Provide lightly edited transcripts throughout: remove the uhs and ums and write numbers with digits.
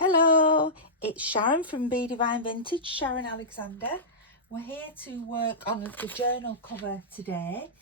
Hello, it's Sharon from Be Divine Vintage, Sharon Alexander. We're here to work on the journal cover today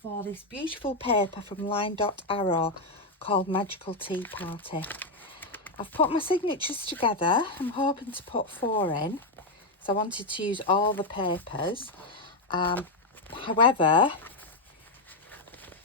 for this beautiful paper from Line Arrow called Magical Tea Party. I've put my signatures together. I'm hoping to put 4 in, so I wanted to use all the papers. However,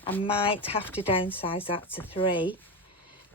I might have to downsize that to 3.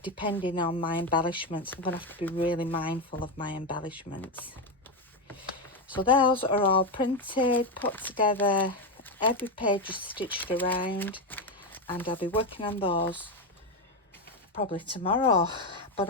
Depending on my embellishments. I'm going to have to be really mindful of my embellishments. So those are all printed, put together, every page is stitched around, and I'll be working on those probably tomorrow. But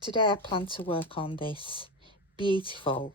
today I plan to work on this beautiful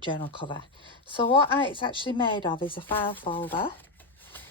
journal cover. So what it's actually made of is a file folder.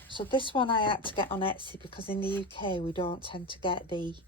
So this one I had to get on Etsy because in the UK we don't tend to get these.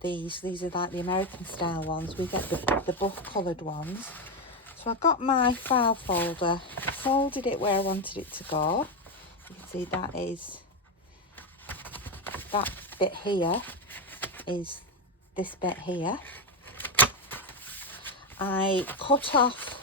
These are like the American style ones. We get the buff coloured ones. So I got my file folder, folded it where I wanted it to go. You can see that bit here is this bit here. I cut off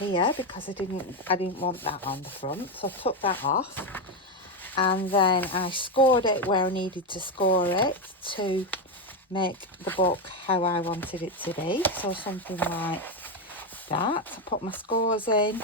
here because I didn't want that on the front, so I took that off, and then I scored it where I needed to score it to make the book how I wanted it to be. So something like that. I put my scores in,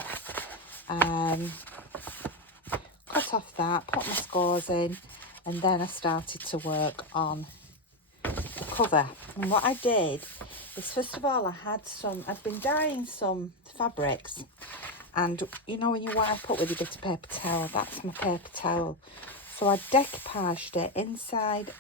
cut off that, put my scores in, and then I started to work on the cover. And what I did is, first of all, I'd been dyeing some fabrics, and you know when you wipe up with a bit of paper towel, that's my paper towel. So I decoupaged it inside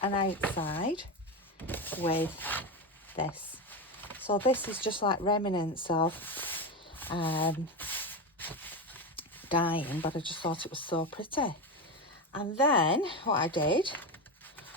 and outside with this. So this is just like remnants of dyeing, but I just thought it was so pretty. And then what I did,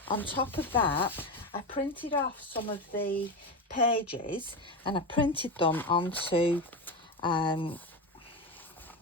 on top of that, I printed off some of the pages and I printed them onto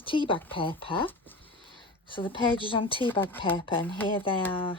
tea bag paper. So the pages on tea bag paper, and here they are.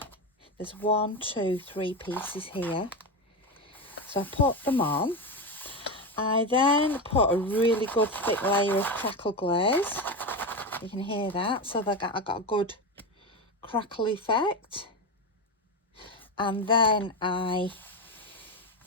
There's 1, 2, 3 pieces here. So I put them on. I then put a really good thick layer of crackle glaze. You can hear that. So I got a good crackle effect. And then I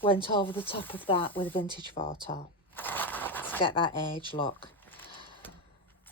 went over the top of that with a vintage photo to get that age look.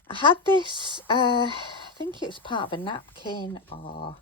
I had this, I think it was part of a napkin or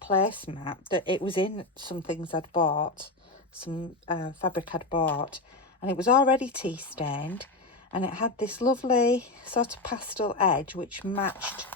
placemat, that it was in some things I'd bought, some fabric I'd bought, and it was already tea stained, and it had this lovely sort of pastel edge which matched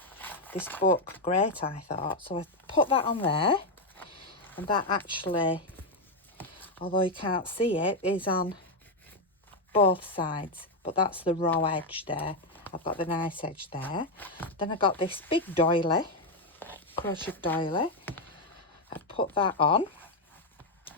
this book great, I thought. So I put that on there, and that actually, although you can't see it, is on both sides, but that's the raw edge there. I've got the nice edge there. Then I got this big doily, crochet doily. I put that on,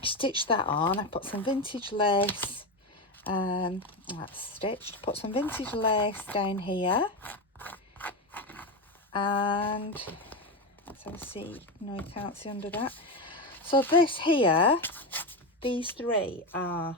stitched that on. I put some vintage lace, that's stitched. Put some vintage lace down here, and let's have a see. No, you can't see under that. So this here, these 3 are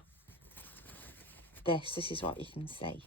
this is what you can see.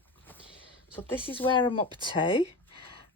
So this is where I'm up to.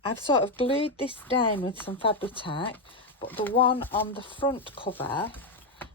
I've sort of glued this down with some fabric tack, but the one on the front cover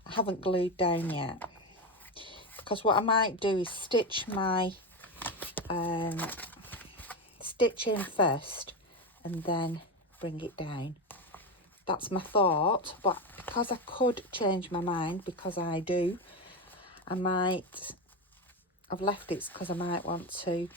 I haven't glued down yet, because what I might do is stitch my stitch in first and then bring it down. That's my thought, but because I could change my mind, because I do, I've left it because I might want to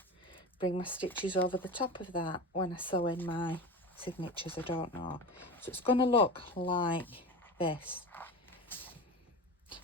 bring my stitches over the top of that when I sew in my signatures. I don't know. So it's going to look like this.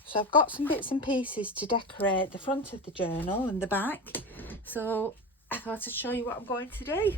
So I've got some bits and pieces to decorate the front of the journal and the back. So I thought I'd show you what I'm going to do.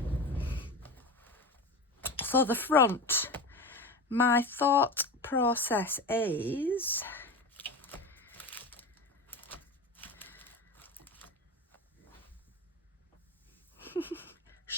So the front, my thought process is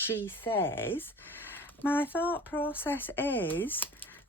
she says, my thought process is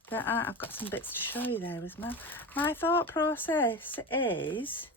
But I've got some bits to show you there as well. My thought process is,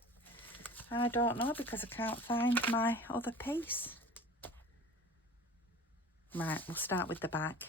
I don't know because I can't find my other piece. Right, we'll start with the back.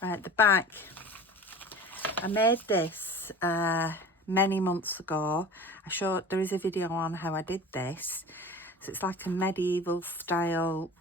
Right, the back. I made this many months ago. There is a video on how I did this. So it's like a medieval style,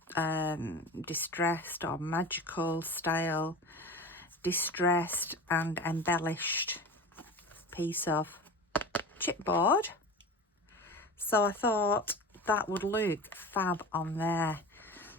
distressed or magical style, distressed and embellished piece of chipboard. So I thought that would look fab on there.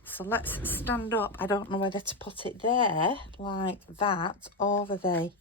So let's stand up. I don't know whether to put it there like that over the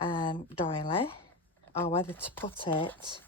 doily, or whether to put it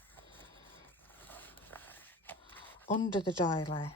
under the doily.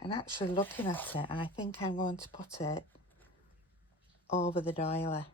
And actually looking at it, I think I'm going to put it over the doily.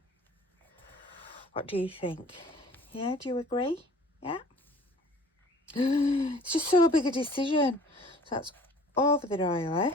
What do you think? Yeah, do you agree? Yeah? It's just so big a decision. So that's over the doily.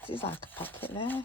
This is like a pocket there.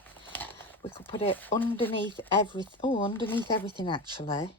We could put it underneath everything. Oh, underneath everything actually.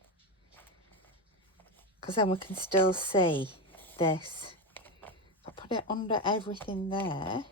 Because then we can still see this. If I put it under everything there.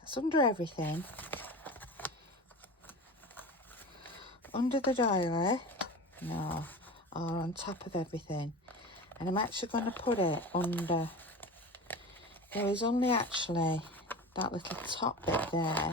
That's under everything. Under the doily. No. Or on top of everything. And I'm actually going to put it under. There is only actually that little top bit there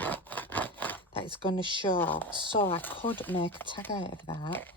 that is going to show. So I could make a tag out of that.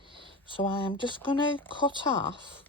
So I am just going to cut off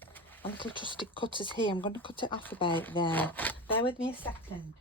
a little trusty cutters here. I'm going to cut it off about there. Bear with me a second.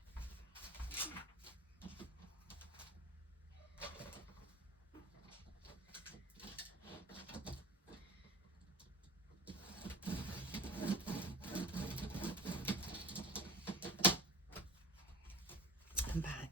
I'm back.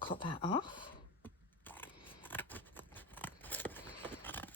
Cut that off.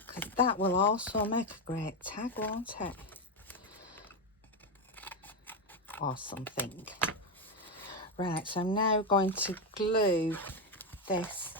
Because that will also make a great tag, won't it? Or something. Right, so I'm now going to glue this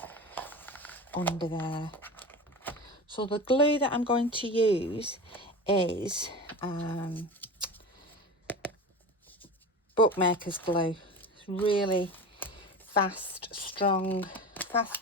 under there. So the glue that I'm going to use is bookmaker's glue. It's really fast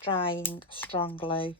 drying, strong glue.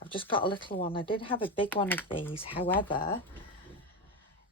I've just got a little one. I did have a big one of these, however,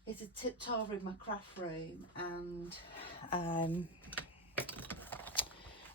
it's a tipped over in my craft room and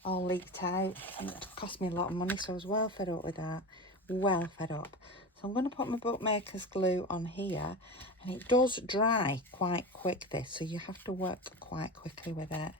all leaked out, and it cost me a lot of money, so I was well fed up with that. Well fed up. So I'm going to put my bookmaker's glue on here, and it does dry quite quick, this, so you have to work quite quickly with it.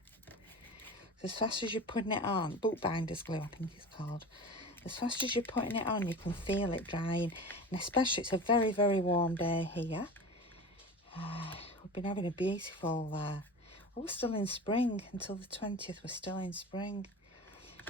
So as fast as you're putting it on, bookbinder's glue I think it's called, as fast as you're putting it on you can feel it drying, and especially it's a very, very warm day here. We've been having a beautiful, we're still in spring until the 20th, we're still in spring.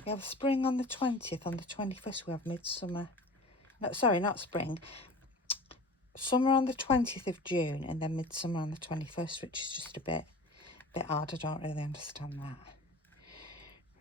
We have spring on the 20th, on the 21st we have midsummer. No, sorry, not spring. Summer on the 20th of June and then midsummer on the 21st, which is just a bit odd. I don't really understand that.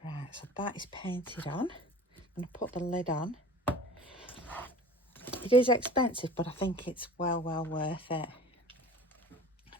Right, so that is painted on. I'm going to put the lid on. It is expensive, but I think it's well worth it.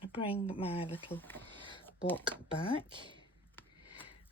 I'm going to bring my little book back,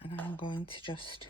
and I'm going to just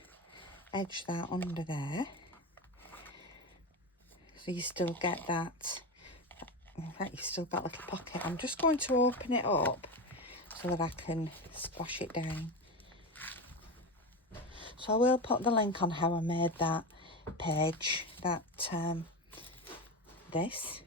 edge that under there. So you still get that, in fact you've still got a little pocket. I'm just going to open it up so that I can squash it down. So I will put the link on how I made that page, that this.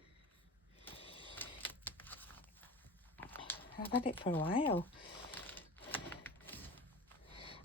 I've had it for a while.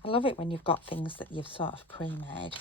I love it when you've got things that you've sort of pre-made.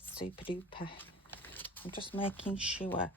Super duper. I'm just making sure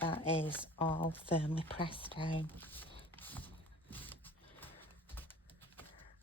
that is all firmly pressed down.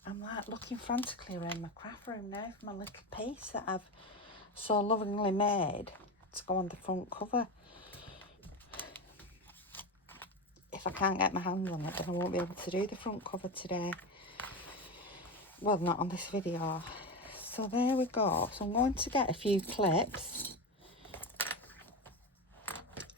I'm like looking frantically around my craft room now for my little piece that I've so lovingly made to go on the front cover. If I can't get my hands on it, then I won't be able to do the front cover today. Well, not on this video. So there we go. So I'm going to get a few clips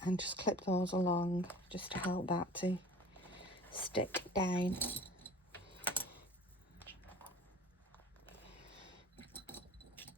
and just clip those along just to help that to stick down.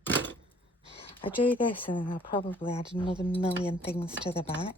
I do this and then I'll probably add another million things to the back.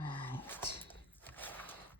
Right.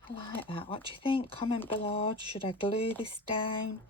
I like that. What do you think? Comment below. Should I glue this down?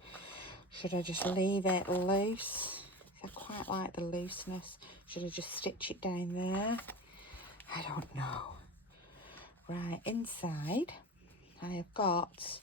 Should I just leave it loose? I quite like the looseness. Should I just stitch it down there? I don't know. Right, inside I have got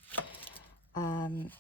one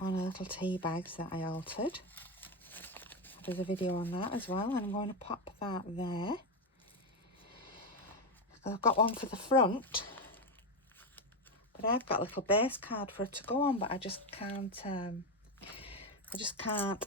of the little tea bags that I altered. There's a video on that as well, and I'm going to pop that there. I've got one for the front, but I've got a little base card for it to go on, but I just can't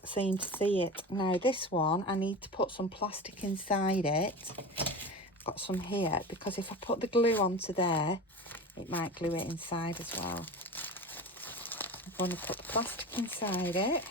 seem to see it. Now this one, I need to put some plastic inside it. I've got some here, because if I put the glue onto there, it might glue it inside as well. I'm going to put the plastic inside it.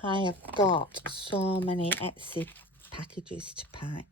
I have got so many Etsy packages to pack.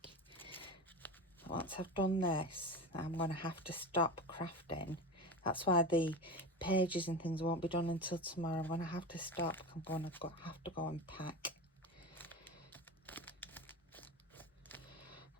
Once I've done this, I'm going to have to stop crafting. That's why the pages and things won't be done until tomorrow. I'm going to have to stop. I'm going to have to go and pack.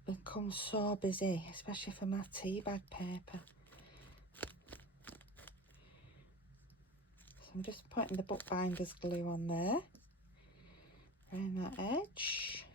I've become so busy, especially for my tea bag paper. So I'm just putting the bookbinder's glue on there, around that edge.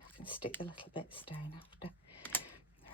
I can stick the little bits down after.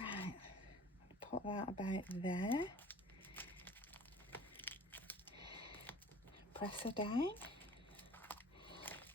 Right, put that about there. Press her down.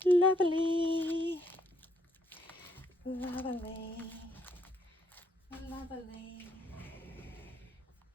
Lovely. Lovely. Lovely.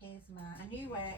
Here's my, I knew where,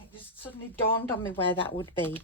it just suddenly dawned on me where that would be.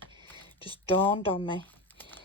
Just dawned on me.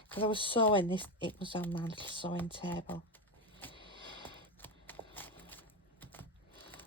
Because I was sewing this, it was on my little sewing table.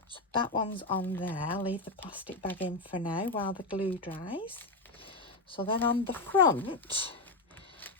So that one's on there. I'll leave the plastic bag in for now while the glue dries. So then on the front,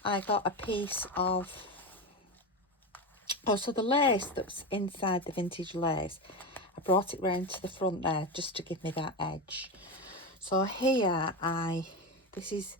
I got a piece of, so the lace that's inside the vintage lace, I brought it round to the front there just to give me that edge. So here this is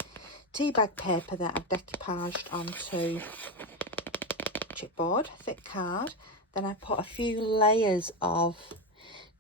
tea bag paper that I've decoupaged onto chipboard, thick card. Then I put a few layers of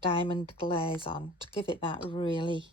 diamond glaze on to give it that really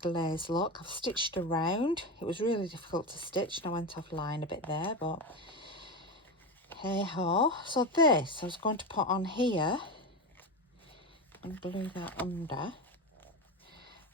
glazed look. I've stitched around. It was really difficult to stitch and I went offline a bit there, but hey ho. So this I was going to put on here and glue that under,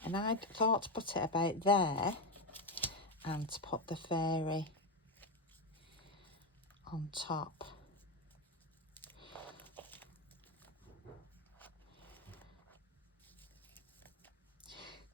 and I thought to put it about there and to put the fairy on top.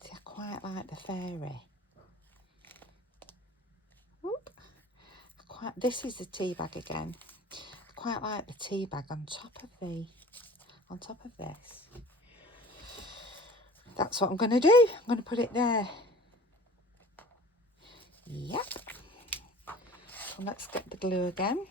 See, I quite like the fairy. Whoop. This is the tea bag again. I quite like the tea bag on top of this. That's what I'm going to do. I'm going to put it there. Yep. So let's get the glue again.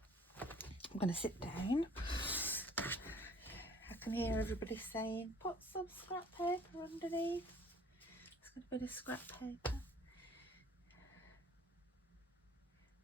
I'm going to sit down. I can hear everybody saying, put some scrap paper underneath. It's got a bit of scrap paper.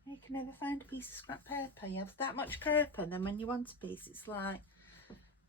You can never find a piece of scrap paper. You have that much paper, and then when you want a piece, it's like,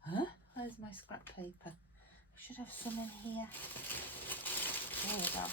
huh? Where's my scrap paper? I should have some in here. There we go.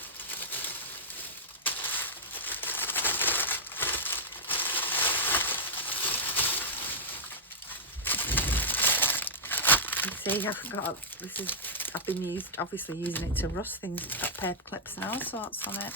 You see, I've been obviously using it to rust things. It's got paper clips and all sorts on it. Right,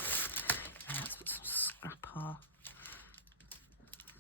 let's put some scrap on.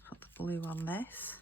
Put the glue on this.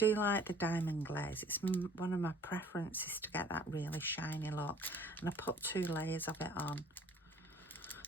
do like the diamond glaze. It's one of my preferences to get that really shiny look. And I put 2 layers of it on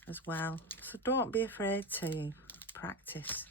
as well. So don't be afraid to practice.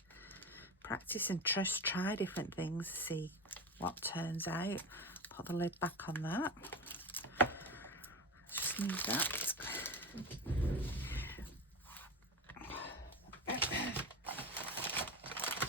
Practice and just try different things, see what turns out. Put the lid back on that. Just move that.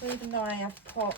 So even though I have put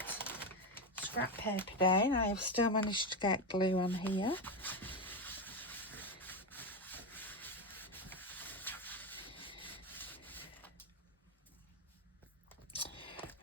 scrap paper down, I have still managed to get glue on here.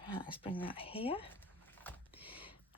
Right, let's bring that here.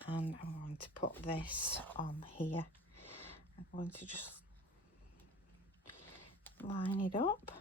And I'm going to put this on here. I'm going to just line it up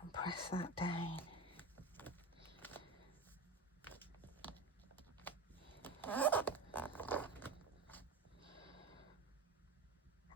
and press that down.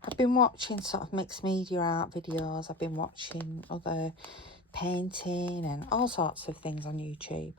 I've been watching sort of mixed media art videos. I've been watching other painting and all sorts of things on YouTube.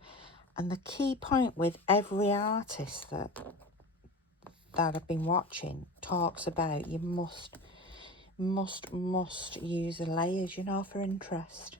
And the key point with every artist that I've been watching talks about you must use the layers, you know, for interest.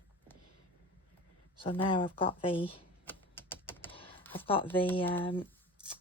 So now I've got the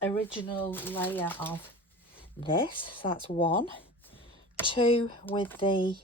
original layer of this. So that's 1, 2 with the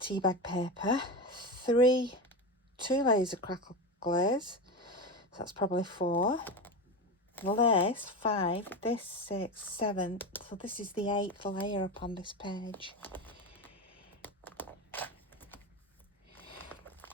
tea bag paper, 3, 2 layers of crackle glaze. So that's probably 4. Lace 5, this 6, 7. So this is the 8th layer upon this page.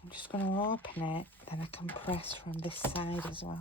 I'm just going to open it, then I can press from this side as well.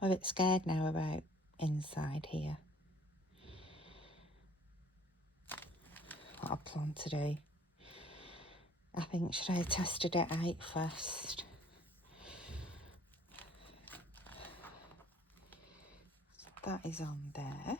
I'm a bit scared now about inside here. What I plan to do. I think, should I have tested it out first? So that is on there.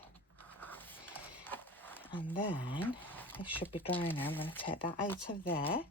And then, this should be dry now. I'm going to take that out of there.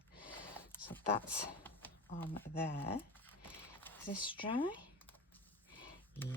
So that's on there. Is this dry?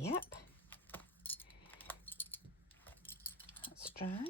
Yep. That's dry.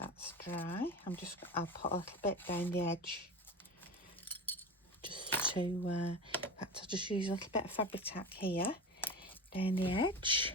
That's dry. I'll put a little bit down the edge. Just to, in fact, I'll just use a little bit of fabric tack here. Down the edge.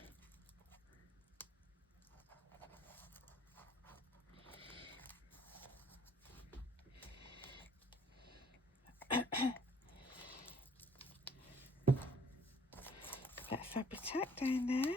Bit of fabric tack down there.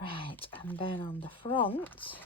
Right, and then on the front,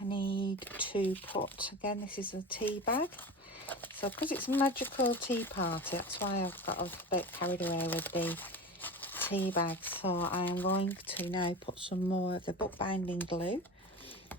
I need to put, again, this is a tea bag. So because it's a magical tea party, that's why I've got a little bit carried away with the tea bag. So I am going to now put some more of the bookbinding glue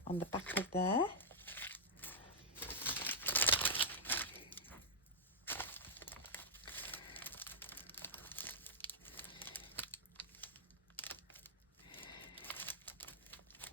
on the back of there.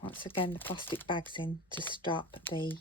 Once again, the plastic bag's in to stop the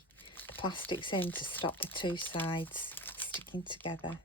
plastic's in to stop the 2 sides sticking together.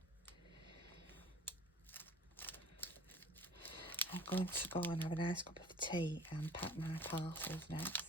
I'm going to go and have a nice cup of tea and pack my parcels next.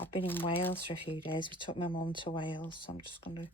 I've been in Wales for a few days. We took my mum to Wales, so I'm just going to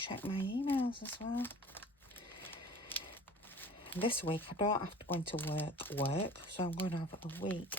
check my emails as well. And this week I don't have to go into work, so I'm going to have a week.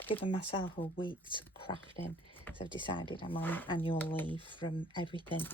I've given myself a week's crafting, so I've decided I'm on annual leave from everything.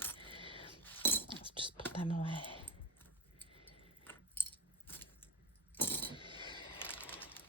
Let's just put them away.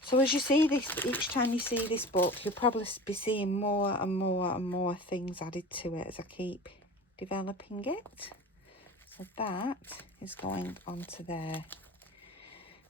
So as you see this, each time you see this book, you'll probably be seeing more and more and more things added to it as I keep developing it. So that is going onto there.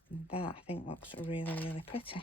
And that I think looks really, really pretty.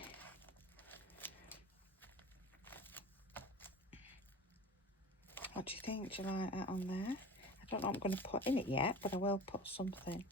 What do you think? Do you like that on there? I don't know what I'm going to put in it yet, but I will put something.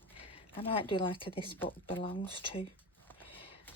I might do like a this book belongs to.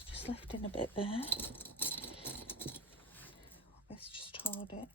Just lifting a bit there. just hold it.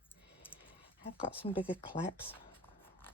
I've got some bigger clips.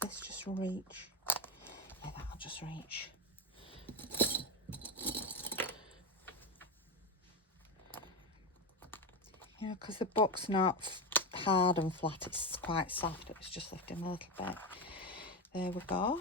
This just reach. Yeah, that'll just reach. You know, because the book's not hard and flat, it's quite soft. It was just lifting a little bit. There we go.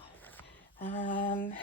I'm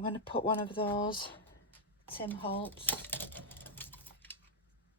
going to put one of those Tim Holtz.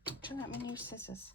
Do you like my new scissors?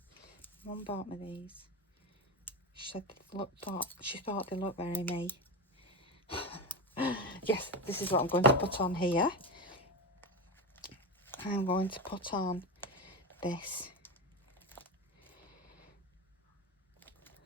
Mum bought me these. She said she thought they looked very me. Yes, this is what I'm going to put on here. I'm going to put on this.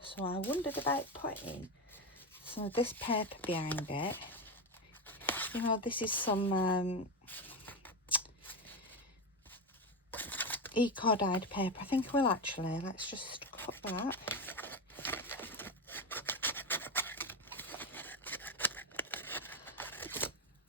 So I wondered about putting some of this paper behind it. You know, this is some eco-dyed paper. I think I will actually. Let's just cut that.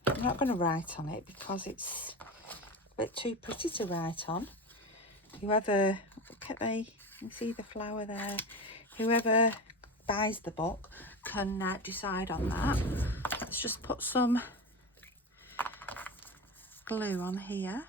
I'm not going to write on it because it's a bit too pretty to write on. Whoever, look at you can see the flower there. Whoever buys the book can decide on that. Let's just put some glue on here.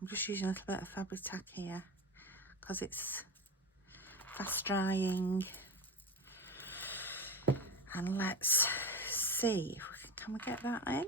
I'm just using a little bit of fabric tack here because it's fast drying. And let's see if can we get that in.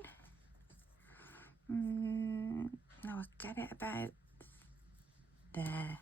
No, I'll get it about there.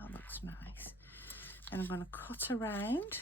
That looks nice. And I'm going to cut around.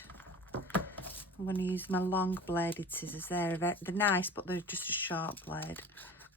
I'm going to use my long bladed scissors. They're nice, but they're just a sharp blade.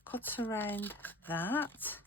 Cut around that.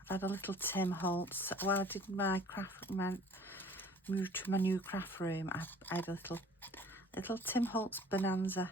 I've had a little Tim Holtz. While I did my moved to my new craft room, I had a little Tim Holtz bonanza.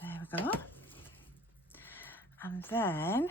There we go. And then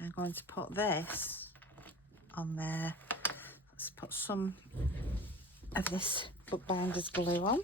I'm going to put this on there. Let's put some of this bookbinder's glue on.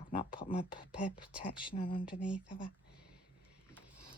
I've not put my paper protection on underneath, have I?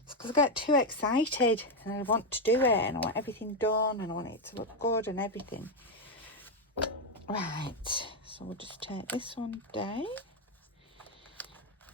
It's because I get too excited and I want to do it and I want everything done and I want it to look good and everything. Right, so we'll just take this one down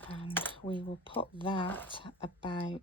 and we will put that about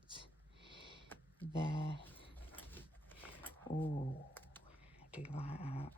there. Oh, I do like that.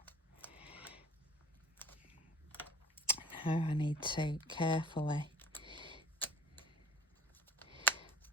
Now I need to carefully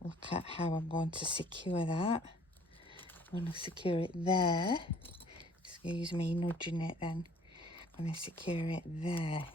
look at how I'm going to secure that. I'm going to secure it there. Excuse me nudging it then. I'm going to secure it there.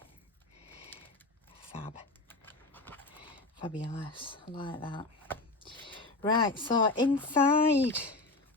Fab. Fabulous. I like that. Right, so inside,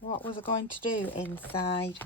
what was I going to do inside?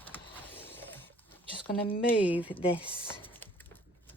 Just going to move this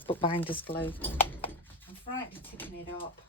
bookbinder's glue. I'm frightened of tipping it up.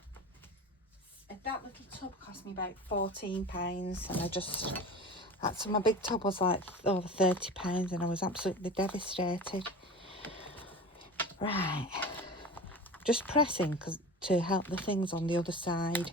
That little tub cost me about £14 and so my big tub was like over £30 and I was absolutely devastated. Right, just pressing to help the things on the other side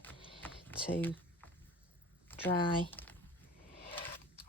to dry.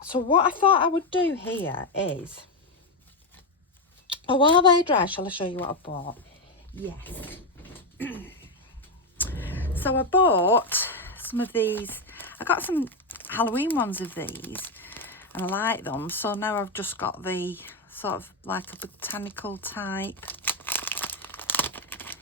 So what I thought I would do here is, while they dry, shall I show you what I bought? Yes. So I bought some of these. I got some Halloween ones of these and I like them. So now I've just got the sort of like a botanical type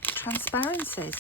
transparencies.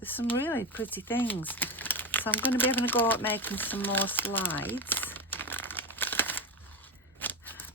There's some really pretty things. So I'm going to be having a go at making some more slides.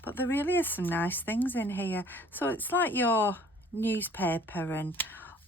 But there really is some nice things in here. So it's like your newspaper and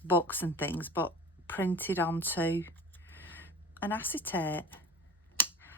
books and things, but printed onto an acetate.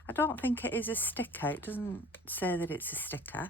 I don't think it is a sticker. It doesn't say that it's a sticker.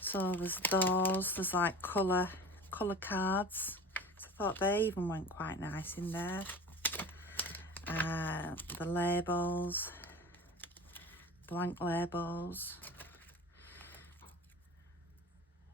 So there's those. There's like colour cards. So I thought they even went quite nice in there. The labels, blank labels,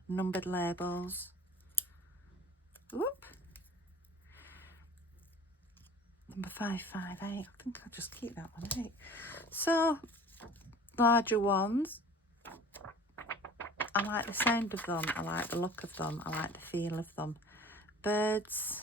numbered labels. Whoop. Number 558. I think I'll just keep that one 8. So larger ones. I like the sound of them. I like the look of them. I like the feel of them. Birds.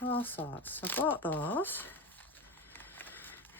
All sorts. So I bought those.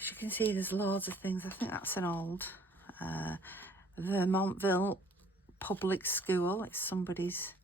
As you can see, there's loads of things. I think that's an old Vermontville public school. It's somebody's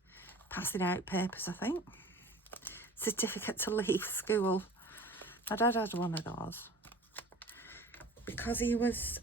passing out papers, I think. Certificate to leave school. My dad had one of those. Because he was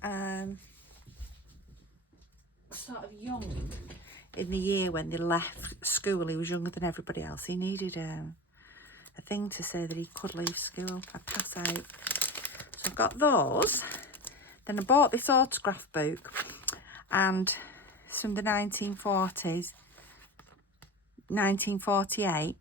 sort of young in the year when they left school, he was younger than everybody else. He needed a thing to say that he could leave school, a pass out. So I got those. Then I bought this autograph book, and it's from the 1940s, 1948,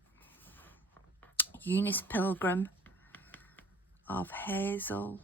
Eunice Pilgrim of Hazelville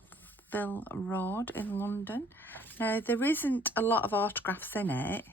Road in London. Now, there isn't a lot of autographs in it,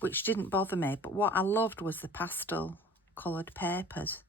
which didn't bother me, but what I loved was the pastel coloured papers.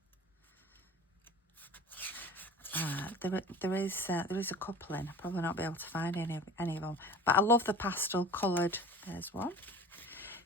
There is a couple in. I'll probably not be able to find any of them, but I love the pastel coloured. There's one.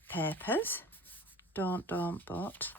Papers. Don't, but.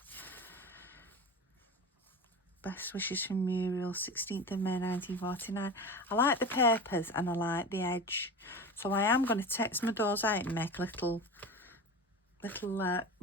Best wishes from Muriel, 16th of May 1949. I like the papers and I like the edge. So I am going to take some of those out and make a little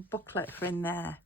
booklet for in there.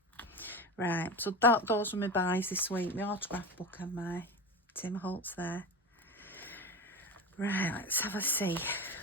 Right, so those were my buys this week. My autograph book and my Tim Holtz there. Right, let's have a see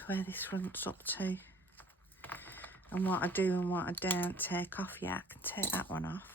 where this runs up to. And what I do and what I don't take off yet. I can take that one off.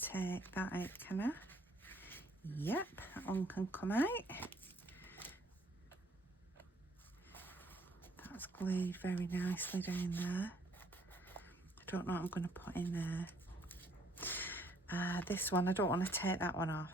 Take that out, can I? Yep, that one can come out. That's glued very nicely down there. I don't know what I'm going to put in there. This one, I don't want to take that one off.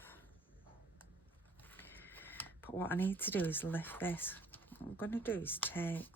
But what I need to do is lift this. What I'm going to do is I'm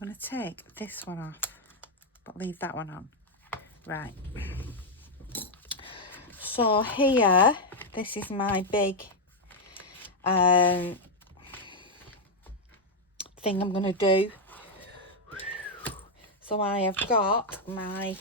going to take this one off, but leave that one on. Right. So here, this is my big thing I'm going to do. So I have got my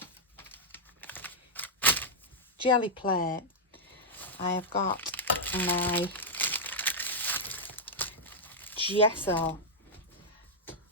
jelly plate. I have got my gesso.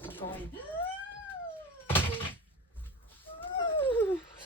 So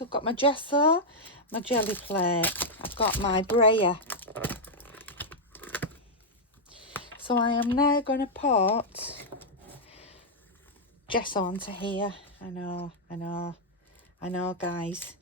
I've got my gesso, my jelly plate. I've got my brayer. So I am now going to put gesso onto here. I know, guys.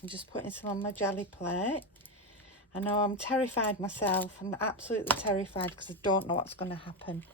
I'm just putting some on my jelly plate. I know I'm terrified myself. I'm absolutely terrified because I don't know what's going to happen.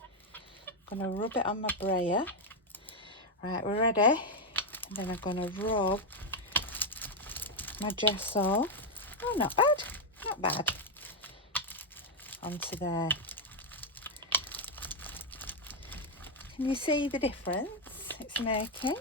I'm going to rub it on my brayer. Right, we're ready. And then I'm going to rub my gesso. Oh, not bad. Not bad. Onto there. Can you see the difference it's making?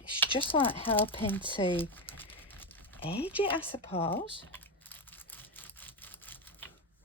It's just like helping to age it, I suppose.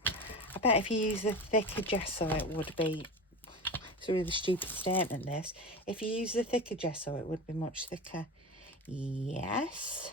I bet if you use the thicker gesso, it would be... It's a really stupid statement, this. If you use the thicker gesso, it would be much thicker. Yes.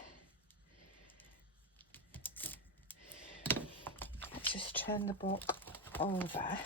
Let's just turn the book over.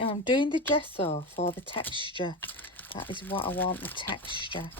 Now I'm doing the gesso for the texture. That is what I want, the texture.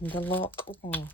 And the look, oh,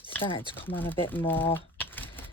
it's starting to come on a bit more,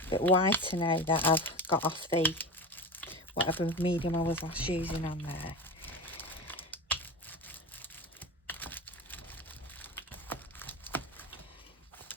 a bit whiter now that I've got off the whatever medium I was last using on there.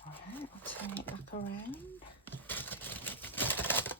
Alright, I'll turn it back around.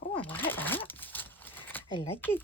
Oh, I like that. I like it.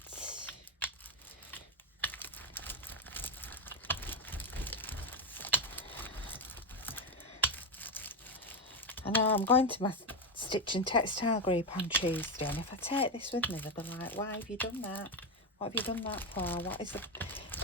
I know I'm going to my stitch and textile group on Tuesday, and if I take this with me, they'll be like, why have you done that? What have you done that for? What is the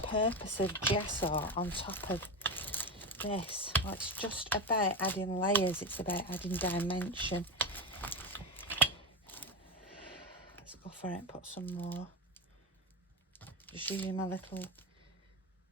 purpose of gesso on top of this? Well, it's just about adding layers. It's about adding dimension. Let's go for it and put some more. Just using my little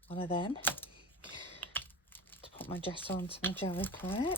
one of them to put my gesso onto my jelly plate.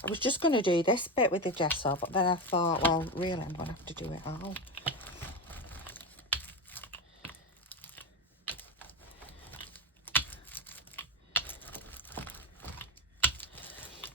I was just going to do this bit with the gesso, but then I thought, well, really, I'm going to have to do it all.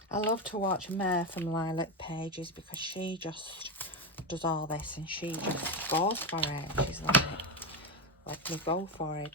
I love to watch Mare from Lilac Pages because she just does all this and she just goes for it. She's like, let me go for it.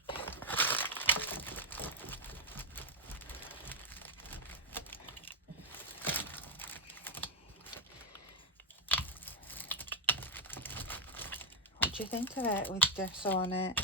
What do you think of it with gesso on it?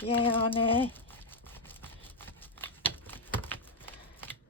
Yay or nay?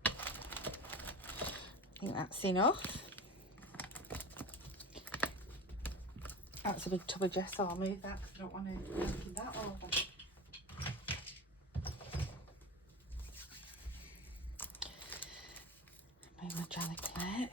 I think that's enough. That's a big tub of gesso. I'll move that because I don't want to empty that over. Move my jelly plate.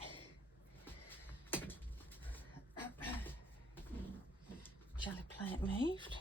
Jelly plate moved.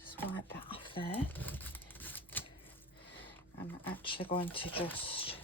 Just wipe that off there. I'm actually going to just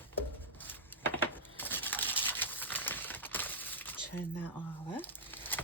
turn that over.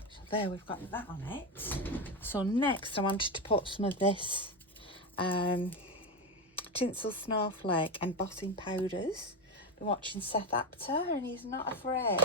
So there, we've got that on it. So next I wanted to put some of this Tinsel Snowflake embossing powders. Been watching Seth Apter and he's not afraid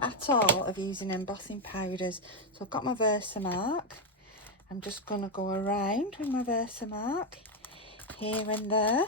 at all of using embossing powders. So I've got my Versamark. I'm just going to go around with my Versamark here and there.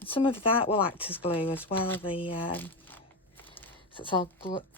And some of that will act as glue as well. So it's all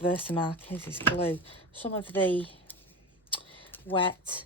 Versamark is glue. Some of the wet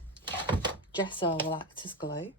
gesso will act as glue.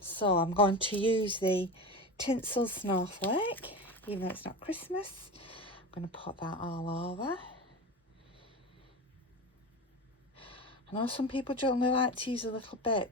So I'm going to use the Tinsel Snowflake, even though it's not Christmas. I'm going to put that all over. I know some people generally like to use a little bit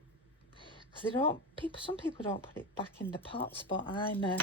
because some people don't put it back in the pots, but I'm a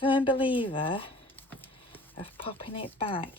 firm believer of popping it back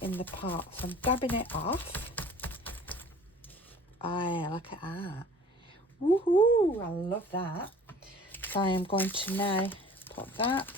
in the pot. So I'm dabbing it off. Oh yeah, look at that. Woohoo! I love that. So I am going to now put that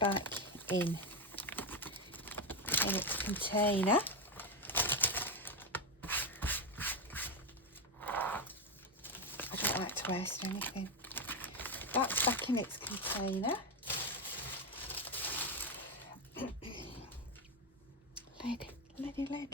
back in its container. I don't like to waste anything. That's back in its container.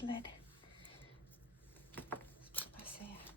Lid. I see it.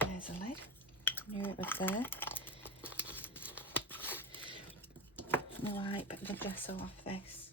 There's a lid. Knew it was there. Wipe the gesso off this.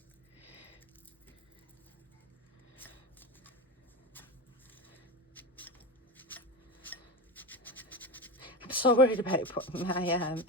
I'm so worried about putting my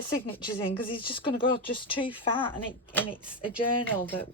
signatures in because it's just going to go just too fat, and it's a journal that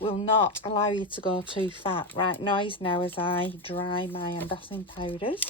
will not allow you to go too fat. Right, noise now as I dry my embossing powders.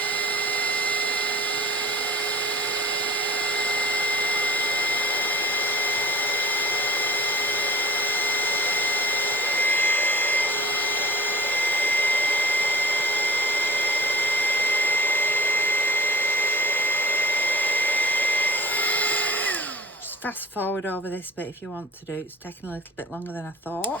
fast forward over this bit if you want to do. It's taking a little bit longer than I thought.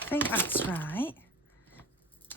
I think that's right.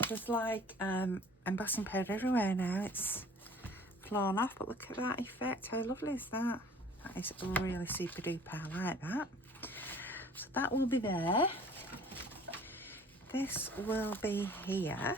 There's like embossing powder everywhere now. It's flown off, but look at that effect. How lovely is that? That is really super duper. I like that. So that will be there. This will be here.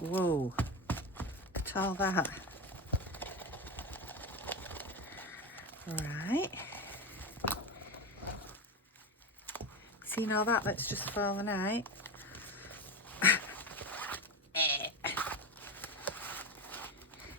Whoa, look at all that. Right. Seen all that that's just fallen out?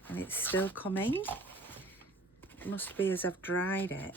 And it's still coming. It must be as I've dried it.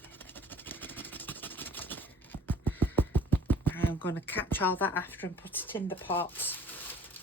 I'm going to catch all that after and put it in the pot.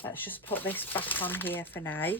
Let's just put this back on here for now.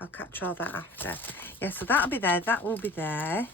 I'll catch all that after. Yeah, so that'll be there. That will be there.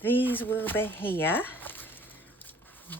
These will be here.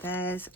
There's,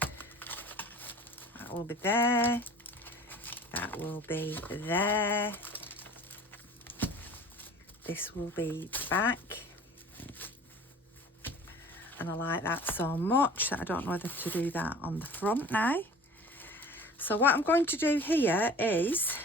that will be there, that will be there, this will be back, and I like that so much that I don't know whether to do that on the front now. So what I'm going to do here is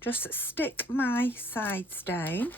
just stick my sides down.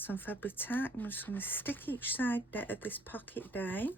Some fabric tack. I'm just going to stick each side of this pocket down.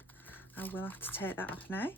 I will have to take that off now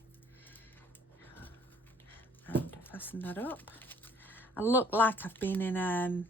and fasten that up. I look like I've been in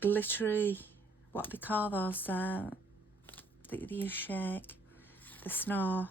glittery, what do they call those that you shake, the snow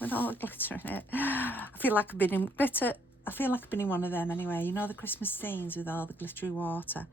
with all the glitter in it. I feel like I've been in glitter. I feel like I've been in one of them anyway. You know the Christmas scenes with all the glittery water?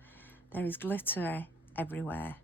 There is glitter everywhere.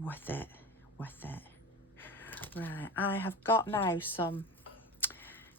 Worth it. Worth it. Right, I have got now some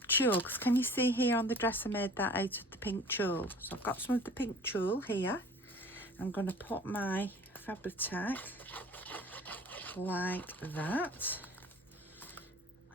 tulle. Can you see here on the dress I made that out of the pink tulle? So I've got some of the pink tulle here. I'm going to put my fabric tack like that.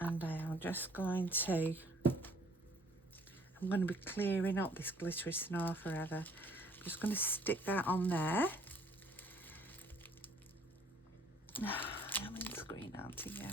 And I am just going to... I'm going to be clearing up this glittery snow forever. I'm just going to stick that on there. I'm in the screen, aren't I? Yeah.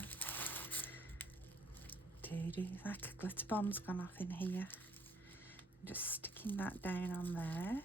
Like a glitter bomb's gone off in here. I'm just sticking that down on there.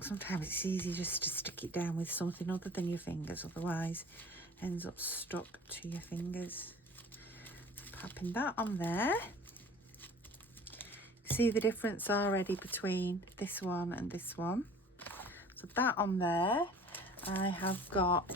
Sometimes it's easy just to stick it down with something other than your fingers, otherwise ends up stuck to your fingers. Popping that on there. See the difference already between this one and this one. So that on there. I have got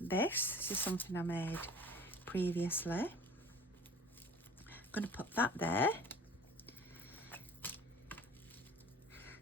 this. This is something I made previously. I'm going to put that there.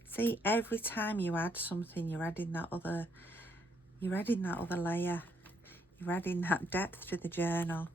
See, every time you add something, you're adding that other layer. You're adding that depth to the journal.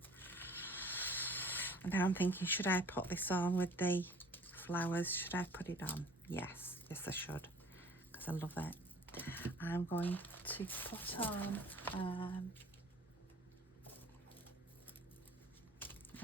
And now I'm thinking, should I put this on with the flowers? Should I put it on? Yes, I should, because I love it. I'm going to put on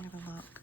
have a look.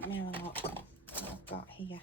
Let me have a look what I've got here.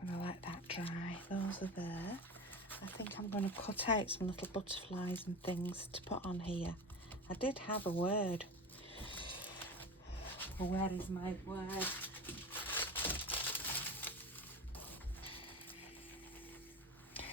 I'm going to let that dry. Those are there. I think I'm going to cut out some little butterflies and things to put on here. I did have a word. Well, where is my word?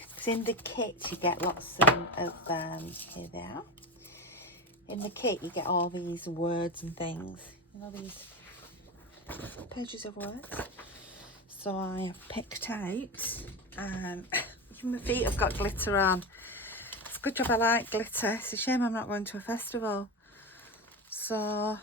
Because in the kit you get lots of here they are. In the kit you get all these words and things. You know, these pages of words. So I have picked out, my feet have got glitter on. It's a good job I like glitter. It's a shame I'm not going to a festival. So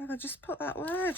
I'll just put that word.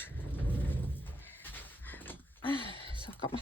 So I've got my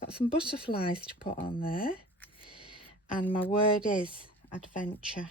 got some butterflies to put on there. And my word is adventure.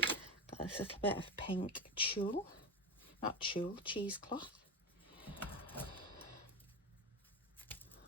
Got this little bit of pink tulle. Not tulle, cheesecloth.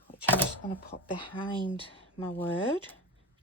Which I'm just going to put behind my word.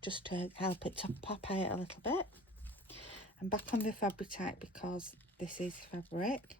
Just to help it to pop out a little bit. And back on the fabric tape because this is fabric.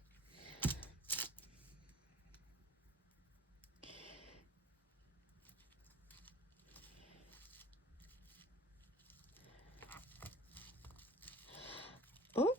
Oh,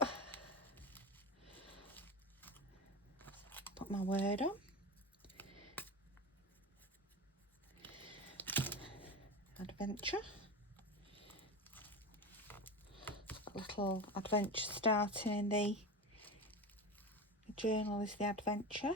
put my word on. Adventure. It's got a little adventure starting in the journal is the adventure.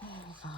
There we go.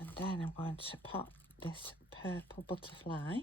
And then I'm going to put this purple butterfly,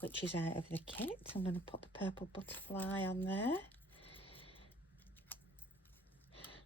which is out of the kit. I'm going to put the purple butterfly on there.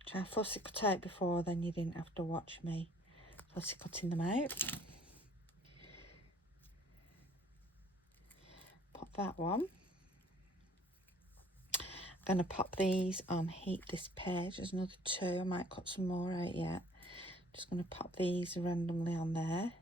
Try fussy cut out before, then you didn't have to watch me fussy cutting them out. Pop that one. I'm going to pop these on heat this page. There's another two. I might cut some more out yet. Just going to pop these randomly on there.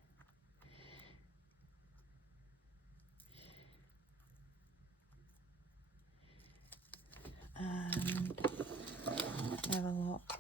Have a look.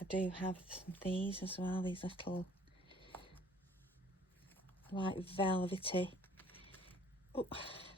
I do have some of these as well. These little like velvety, oh,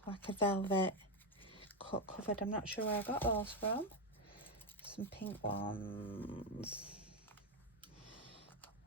like a velvet cut covered. I'm not sure where I got those from. Some pink ones.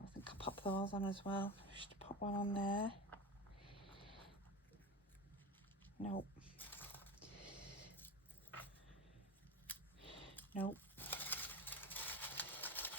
I think I popped those on as well. Just pop one on there. Nope. Nope.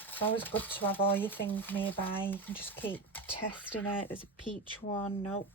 It's always good to have all your things nearby. You can just keep testing out. There's a peach one. Nope.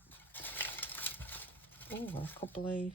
Oh, like a blue.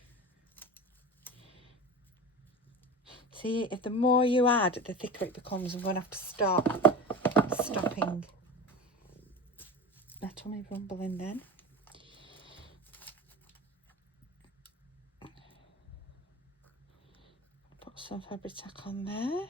See, if the more you add, the thicker it becomes. I'm going to have to stop stopping. Let me rumble in then. Put some fabric tack on there.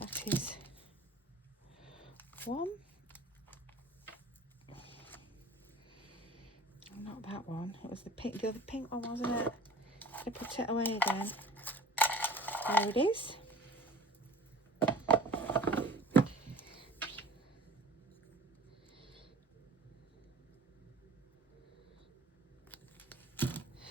That is one. Not that one. It was the pink. The other pink one, wasn't it? I put it away again. There it is.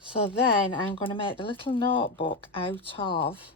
So then I'm going to make the little notebook out of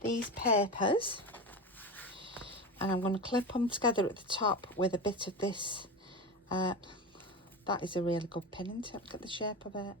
these papers, and I'm going to clip them together at the top with a bit of this. That is a really good pin, isn't it? Look at the shape of it.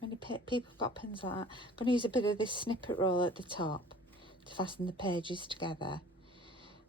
Many people have got pins like that. I'm going to use a bit of this snippet roll at the top to fasten the pages together,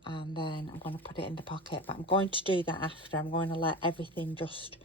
and then I'm going to put it in the pocket. But I'm going to do that after. I'm going to let everything just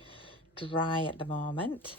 dry at the moment.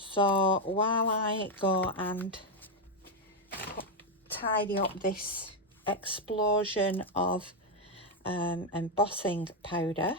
So while I go and tidy up this explosion of embossing powder,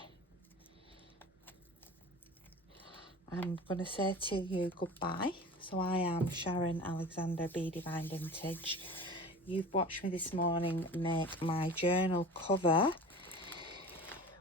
I'm going to say to you goodbye. So I am Sharon Alexander, Be Divine Vintage. You've watched me this morning make my journal cover,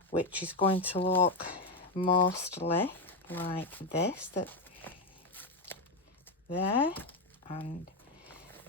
which is going to look mostly like this. That there and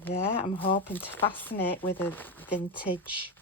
there. I'm hoping to fasten it with a vintage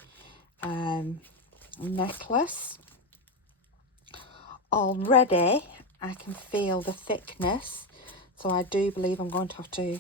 necklace. Already I can feel the thickness, so I do believe I'm going to have to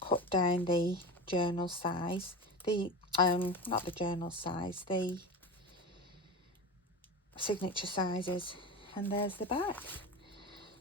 cut down the journal size, the not the journal size, the signature sizes. And there's the back.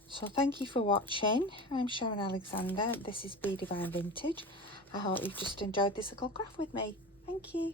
So thank you for watching. I'm Sharon Alexander. This is Be Divine Vintage. I hope you've just enjoyed this little craft with me. Thank you.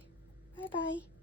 Bye bye.